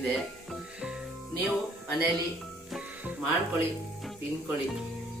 ಬಂದಿದೆ. ನೀವು ಮನೆಯಲ್ಲಿ ಮಾಡ್ಕೊಳ್ಳಿ, ತಿನ್ಕೊಳ್ಳಿ,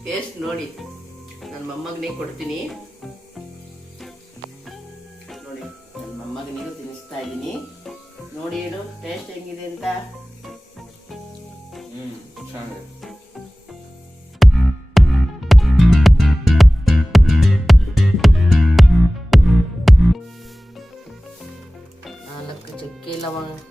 ಟೇಸ್ಟ್ ನೋಡಿ. ನನ್ನ ಮೊಮ್ಮಗನಿಗೆ ಕೊಡ್ತೀನಿ ನೋಡಿ, ನನ್ನ ಮೊಮ್ಮಗನಿಗೂ ತಿನ್ನಿಸ್ತಾ ಇದ್ದೀನಿ. ನೋಡಿ ಹೇಳು ಟೇಸ್ಟ್ ಹೆಂಗಿದೆ ಅಂತ. ಚೆನ್ನಾಗಿದೆ.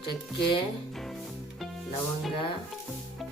ಚಕ್ಕೆ ಲವಂಗ,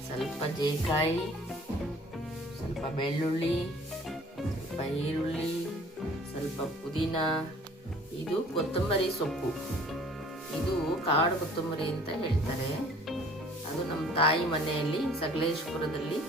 ಸ್ವಲ್ಪ ಜೇಕಾಯಿ, ಸ್ವಲ್ಪ ಬೆಳ್ಳುಳ್ಳಿ, ಸ್ವಲ್ಪ ಈರುಳ್ಳಿ, ಸ್ವಲ್ಪ ಪುದೀನ, ಇದು ಕೊತ್ತಂಬರಿ ಸೊಪ್ಪು. ಇದು ಕಾಡು ಕೊತ್ತಂಬರಿ ಅಂತ ಹೇಳ್ತಾರೆ. ಅದು ನಮ್ಮ ತಾಯಿ ಮನೆಯಲ್ಲಿ ಸಕಲೇಶ್ಪುರದಲ್ಲಿ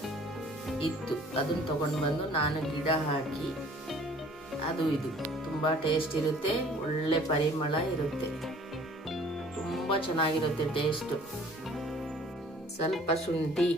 ಇತ್ತು. ಅದನ್ನು ತಗೊಂಡು ಬಂದು ನಾನು ಗಿಡ ಹಾಕಿ, ಅದು ಇದು ತುಂಬ ಟೇಸ್ಟ್ ಇರುತ್ತೆ, ಒಳ್ಳೆ ಪರಿಮಳ ಇರುತ್ತೆ, ತುಂಬ ಚೆನ್ನಾಗಿರುತ್ತೆ ಟೇಸ್ಟು. ಸ್ವಲ್ಪ ಶುಂಠಿ,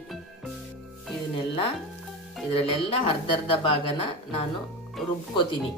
ಇದರಲ್ಲೆಲ್ಲ ಅರ್ಧರ್ಧ ಭಾಗನ ನಾನು ರುಬ್ಕೋತೀನಿ.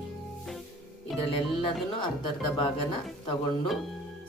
ಇದರಲ್ಲೆಲ್ಲದನ್ನು ಅರ್ಧರ್ಧ ಭಾಗನ ತಗೊಂಡು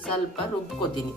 ಸ್ವಲ್ಪ ರುಬ್ಕೋತೀನಿ.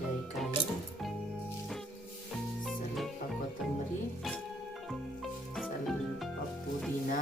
ಜೈಕಾಯಿ, ಸ್ವಲ್ಪ ಕೊತ್ತಂಬರಿ, ಸ್ವಲ್ಪ ಪುದೀನ,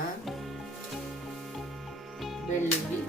ಬೆಳ್ಳುಳ್ಳಿ,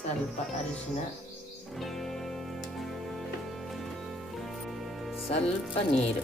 ಸ್ವಲ್ಪ ಅರಿಶಿನ, ಸ್ವಲ್ಪ ನೀರು.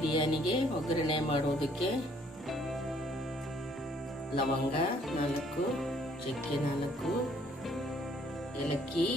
ಬಿರಿಯಾನಿಗೆ ಒಗ್ಗರಣೆ ಮಾಡೋದಕ್ಕೆ ಲವಂಗ 4, ಚಕ್ಕೆ 4, ಏಲಕ್ಕಿ,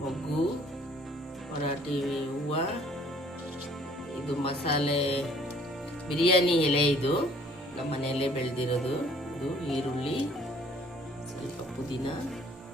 ಮೊಗ್ಗು, ಮರಾಠಿ ಹೂವು, ಇದು ಮಸಾಲೆ ಬಿರಿಯಾನಿ ಎಲೆ, ಇದು ನಮ್ಮ ಮನೆಯಲ್ಲೇ ಬೆಳೆದಿರೋದು. ಇದು ಈರುಳ್ಳಿ, ಸ್ವಲ್ಪ ಪುದೀನ,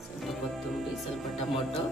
ಸ್ವಲ್ಪ ಕೊತ್ತಂಬರಿ, ಸ್ವಲ್ಪ ಟೊಮೊಟೊ,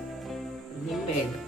ನಿಂಬೆಹಣ್ಣು,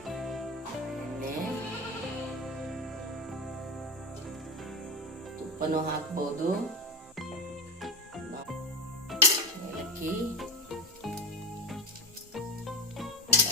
ಎಣ್ಣೆ, ತುಪ್ಪನೂ ಹಾಕ್ಬೋದು. ಏಲಕ್ಕಿ,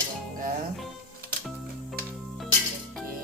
ಲವಂಗ, ಚಕ್ಕೆ,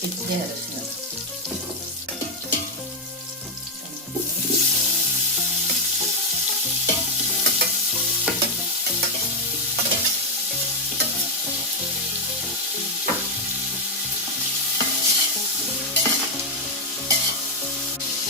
ಹೆಚ್ಚಿಗೆ ಅರಿಶಿನ,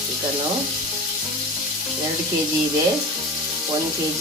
ಚಿಕನ್ನು 2 kg ಇದೆ. 1 kg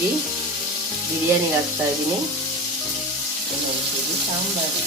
ಬಿರಿಯಾನಿಗೆ ಹಾಕ್ತಾ ಇದ್ದೀನಿ. 1 kg ಸಾಂಬಾರು.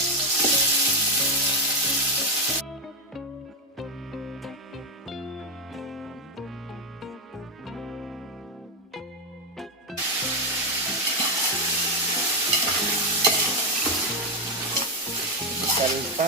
ಸ್ವಲ್ಪ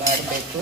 ಮಾಡಬೇಕು.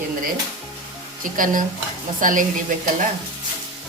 ಯಾಕೆಂದರೆ ಚಿಕನ್ ಮಸಾಲೆ ಹಿಡಿಬೇಕಲ್ಲ,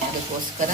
ಅದಕ್ಕೋಸ್ಕರ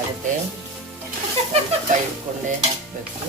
ಆಗುತ್ತೆ. ಸ್ವಲ್ಪ ಇಟ್ಕೊಂಡೇ ಹಾಕಬೇಕು,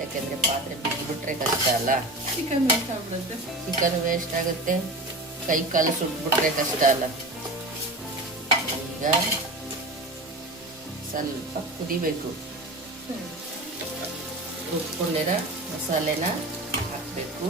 ಯಾಕೆಂದರೆ ಪಾತ್ರೆ ಬಿಟ್ಬಿಟ್ರೆ ಕಷ್ಟ ಅಲ್ಲ. ಚಿಕನ್ ವೇಸ್ಟ್ ಆಗುತ್ತೆ, ಕೈ ಕಾಲು ಸುಟ್ಬಿಟ್ರೆ ಕಷ್ಟ ಅಲ್ಲ. ಈಗ ಸ್ವಲ್ಪ ಕುದಿಬೇಕು. ರುಬ್ಕೊಂಡಿರೋ ಮಸಾಲೆನ ಹಾಕಬೇಕು.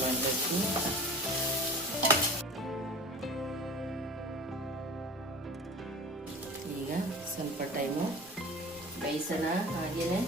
ಮಾಡಬೇಕು. ಈಗ ಸ್ವಲ್ಪ ಟೈಮು ಬೇಯಿಸೋಣ. ಹಾಗೇನೆ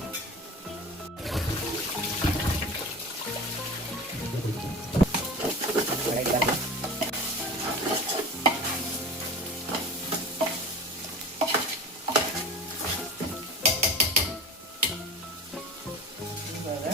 ಇವಾಗ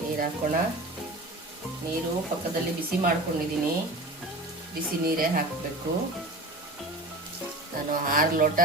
ನೀರು ಹಾಕೋಣ. ನೀರು ಪಕ್ಕದಲ್ಲಿ ಬಿಸಿ ಮಾಡ್ಕೊಂಡಿದ್ದೀನಿ. ಬಿಸಿ ನೀರೇ ಹಾಕಬೇಕು. ನಾನು 6 ಲೋಟ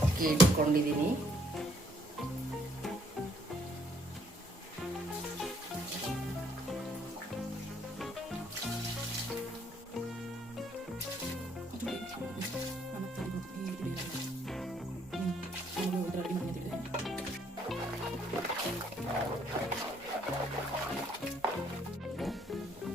ಅಕ್ಕಿ ಇಟ್ಕೊಂಡಿದ್ದೀನಿ.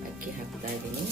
ಅಕ್ಕಿ ಹಾಕ್ತಾ ಇದ್ದೀನಿ.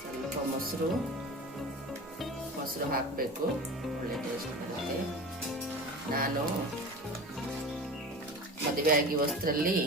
ಸ್ವಲ್ಪ ಮೊಸರು ಹಾಕಬೇಕು, ಒಳ್ಳೆ ಟೇಸ್ಟ್ ಬರುತ್ತೆ. ನಾನು ಮದುವೆ ಆಗಿ ಹೊಸರಲ್ಲಿ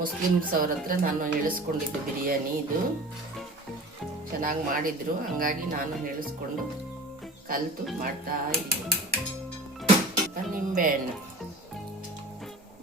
ಮುಸ್ಲಿಮ್ಸ್ ಅವ್ರ ಹತ್ರ ನಾನು ಹೇಳಿಸ್ಕೊಂಡಿದ್ದು ಬಿರಿಯಾನಿ. ಇದು ಚೆನ್ನಾಗಿ ಮಾಡಿದ್ರು, ಹಂಗಾಗಿ ನಾನು ಹೇಳಿಸ್ಕೊಂಡು ಕಲಿತು ಮಾಡ್ತಾ ಇದ್ದೀನಿ.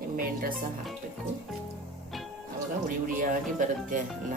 ನಿಂಬೆಹಣ್ಣು ರಸ ಹಾಕಬೇಕು, ಆವಾಗ ಹುಡಿಯಾಗಿ ಬರುತ್ತೆ ಅನ್ನ.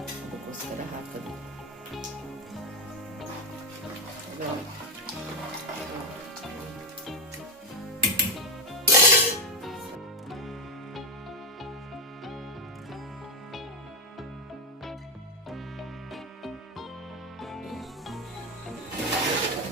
ಅದಕ್ಕೋಸ್ಕರ ಹಾಕೋದು.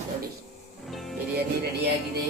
ನೋಡಿ, ಬಿರಿಯಾನಿ ರೆಡಿಯಾಗಿದೆ.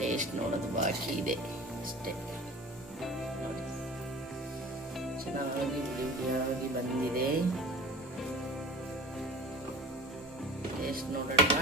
ಟೇಸ್ಟ್ ನೋಡೋದು ಬಾಕಿ ಇದೆ ಅಷ್ಟೇ. ನೋಡಿ, ಚೆನ್ನಾಗಿ ಬಿರಿಯಾನಿ ಬಂದಿದೆ. ಟೇಸ್ಟ್ ನೋಡೋಣ.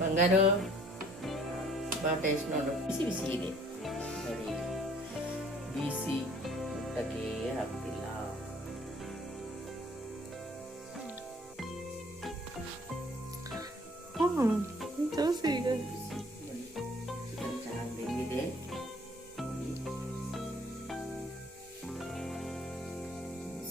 ಬಂಗಾರು ಬಾ, ಟೇಸ್ಟ್ ನೋಡು. ಬಿಸಿ ಬಿಸಿ ಇದೆ ನೋಡಿ, ಬಿಸಿ ಊಟಕ್ಕೆ ಆಗ್ತಿಲ್ಲ. ಚಿಕನ್ ಚೆನ್ನಾಗಿ ಬೆಂದಿದೆ.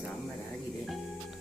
ಸಾಂಬಾರು ಆಗಿದೆ,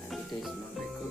ಅದು ಟೇಸ್ಟ್ ಮಾಡಬೇಕು.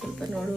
ಸ್ವಲ್ಪ ನೋಡು.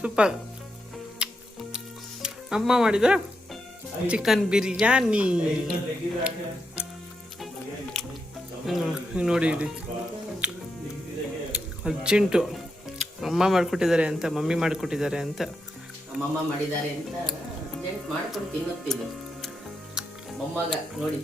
ಸೂಪರ್. ಅಮ್ಮ ಮಾಡಿದ ಚಿಕನ್ ಬಿರಿಯಾನಿ ನೋಡಿ. ಇದು ಅರ್ಜೆಂಟು ಅಮ್ಮ ಮಾಡಿಕೊಟ್ಟಿದ್ದಾರೆ ಅಂತ, ಮಮ್ಮಿ ಮಾಡಿಕೊಟ್ಟಿದ್ದಾರೆ ಅಂತ. ಅಮ್ಮಮ್ಮ ಮಾಡಿದ್ದಾರೆ ಅಂತ ಅರ್ಜೆಂಟ್ ಮಾಡ್ಕೊಂಡು ತಿನ್ನುತ್ತಿದ್ದು. ಮೊಮ್ಮಗ ನೋಡಿ,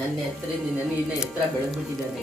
ನನ್ನ ಎತ್ತರದಿಂದ ನನಗಿನ್ನ ಎತ್ತರ ಬೆಳೆದ್ಬಿಟ್ಟಿದ್ದಾನೆ.